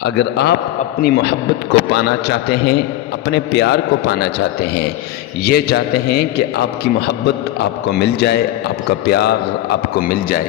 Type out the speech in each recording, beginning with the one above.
اگر آپ اپنی محبت کو پانا چاہتے ہیں، اپنے پیار کو پانا چاہتے ہیں، یہ چاہتے ہیں کہ آپ کی محبت آپ کو مل جائے، آپ کا پیار آپ کو مل جائے،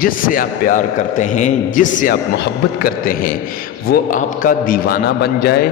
جس سے آپ پیار کرتے ہیں، جس سے آپ محبت کرتے ہیں، وہ آپ کا دیوانہ بن جائے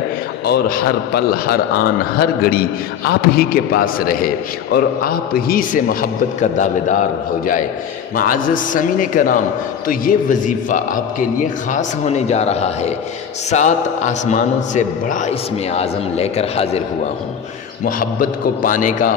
اور ہر پل، ہر آن، ہر گھڑی آپ ہی کے پاس رہے اور آپ ہی سے محبت کا دعوے دار ہو جائے۔ معزز سامعین کرام، تو یہ وظیفہ آپ کے لیے خاص ہونے جا رہا ہے۔ 7 آسمانوں سے بڑا اسم اعظم لے کر حاضر ہوا ہوں، محبت کو پانے کا،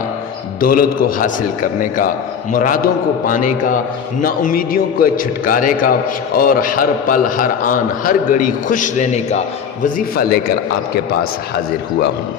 دولت کو حاصل کرنے کا، مرادوں کو پانے کا، نا امیدیوں کو چھٹکارے کا اور ہر پل، ہر آن، ہر گھڑی خوش رہنے کا وظیفہ لے کر آپ کے پاس حاضر ہوا ہوں۔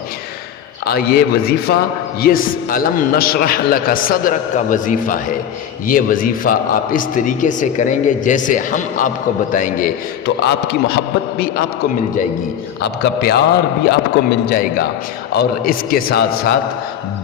یہ وظیفہ، یہ الم نشرح لک صدرک کا وظیفہ ہے۔ یہ وظیفہ آپ اس طریقے سے کریں گے جیسے ہم آپ کو بتائیں گے تو آپ کی محبت بھی آپ کو مل جائے گی، آپ کا پیار بھی آپ کو مل جائے گا، اور اس کے ساتھ ساتھ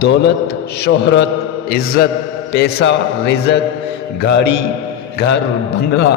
دولت، شہرت، عزت، پیسہ، رزق، گاڑی، گھر، بنگلہ،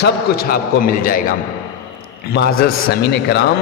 سب کچھ آپ کو مل جائے گا۔ معزز سامعین کرام،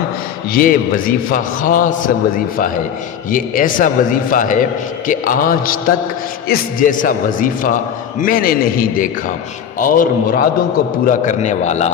یہ وظیفہ خاص وظیفہ ہے، یہ ایسا وظیفہ ہے کہ آج تک اس جیسا وظیفہ میں نے نہیں دیکھا، اور مرادوں کو پورا کرنے والا،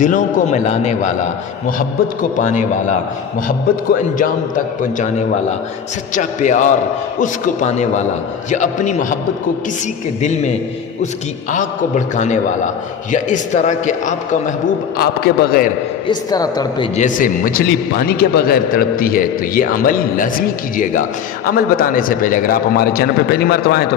دلوں کو ملانے والا، محبت کو پانے والا، محبت کو انجام تک پہنچانے والا، سچا پیار اس کو پانے والا، یا اپنی محبت کو کسی کے دل میں اس کی آگ کو بھڑکانے والا، یا اس طرح کہ آپ کا محبوب آپ کے بغیر اس طرح تڑپے جیسے مچھلی پانی کے بغیر تڑپتی ہے، تو یہ عمل لازمی کیجیے گا۔ عمل بتانے سے پہلے اگر آپ ہمارے چینل پہ پہلی مرتبہ آئیں تو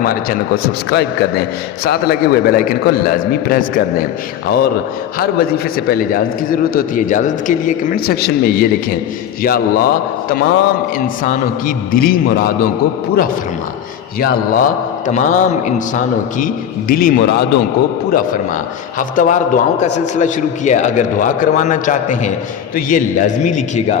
ہمارے چینل کو سبسکرائب کر دیں، ساتھ لگے ہوئے بیل آئیکن کو لازمی پریس کر دیں، اور ہر وظیفے سے پہلے اجازت کی ضرورت ہوتی ہے۔ اجازت کے لیے کمنٹ سیکشن میں یہ لکھیں، یا اللہ تمام انسانوں کی دلی مرادوں کو پورا فرما، یا اللہ تمام انسانوں کی دلی مرادوں کو پورا فرما۔ ہفتہ وار دعاؤں کا سلسلہ شروع کیا ہے، اگر دعا کروانا چاہتے ہیں تو یہ لازمی لکھیے گا،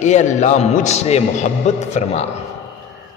اے اللہ مجھ سے محبت فرما۔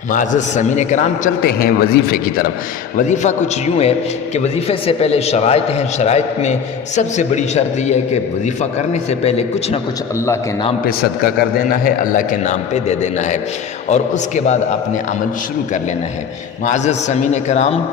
معزز سامعین کرام، چلتے ہیں وظیفے کی طرف۔ وظیفہ کچھ یوں ہے کہ وظیفے سے پہلے شرائط ہیں، شرائط میں سب سے بڑی شرط یہ ہے کہ وظیفہ کرنے سے پہلے کچھ نہ کچھ اللہ کے نام پہ صدقہ کر دینا ہے، اللہ کے نام پہ دے دینا ہے، اور اس کے بعد آپ نے عمل شروع کر لینا ہے۔ معزز سامعین کرام،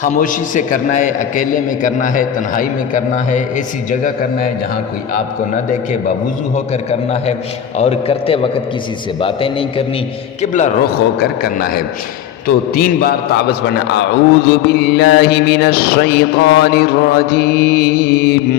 خاموشی سے کرنا ہے، اکیلے میں کرنا ہے، تنہائی میں کرنا ہے، ایسی جگہ کرنا ہے جہاں کوئی آپ کو نہ دیکھے، باوضو ہو کر کرنا ہے، اور کرتے وقت کسی سے باتیں نہیں کرنی، قبلہ رخ ہو کر کرنا ہے۔ تو 3 بار تعوذ پڑھنا، اعوذ باللہ من الشیطان الرجیم،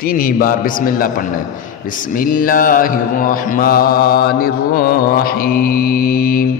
3 ہی بار بسم اللہ پڑھنا ہے، بسم اللہ الرحمن الرحیم،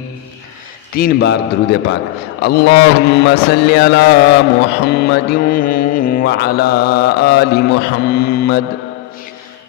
3 بار درود پاک، اللہم صلی علی محمد وعلی آل محمد۔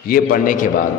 یہ پڑھنے کے بعد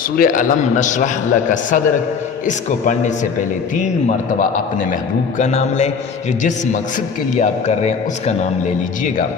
سورہ الم نشرح لک صدرک، اس کو پڑھنے سے پہلے 3 مرتبہ اپنے محبوب کا نام لیں، جو جس مقصد کے لیے آپ کر رہے ہیں اس کا نام لے لیجئے گا۔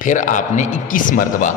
پھر آپ نے 21 مرتبہ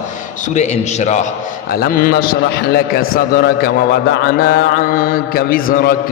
سورہ انشراح، الم نشرح لک صدرک ووضعنا عنک وزرک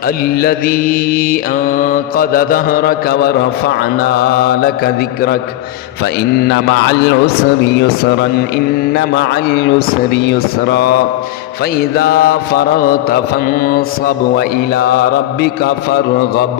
الذي انقض ظهرك ورفعنا لك ذكرك فإن مع العسر يسرا إن مع العسر يسرا فإذا فرغت فانصب وإلى ربك فارغب۔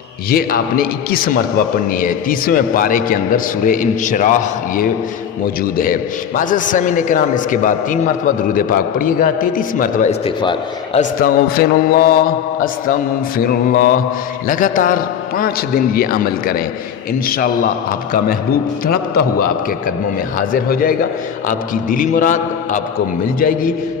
یہ آپ نے 21 مرتبہ پڑھنی ہے، 30ویں پارے کے اندر سورہ انشراح یہ موجود ہے۔ معزز سامعین کرام، اس کے بعد 3 مرتبہ درود پاک پڑھیے گا، 33 مرتبہ استغفار، استغفر اللہ استغفر اللہ، لگاتار 5 دن یہ عمل کریں، انشاءاللہ آپ کا محبوب تڑپتا ہوا آپ کے قدموں میں حاضر ہو جائے گا، آپ کی دلی مراد آپ کو مل جائے گی،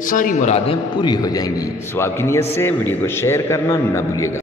ساری مرادیں پوری ہو جائیں گی۔ ثواب کی نیت سے ویڈیو کو شیئر کرنا نہ بھولیے گا۔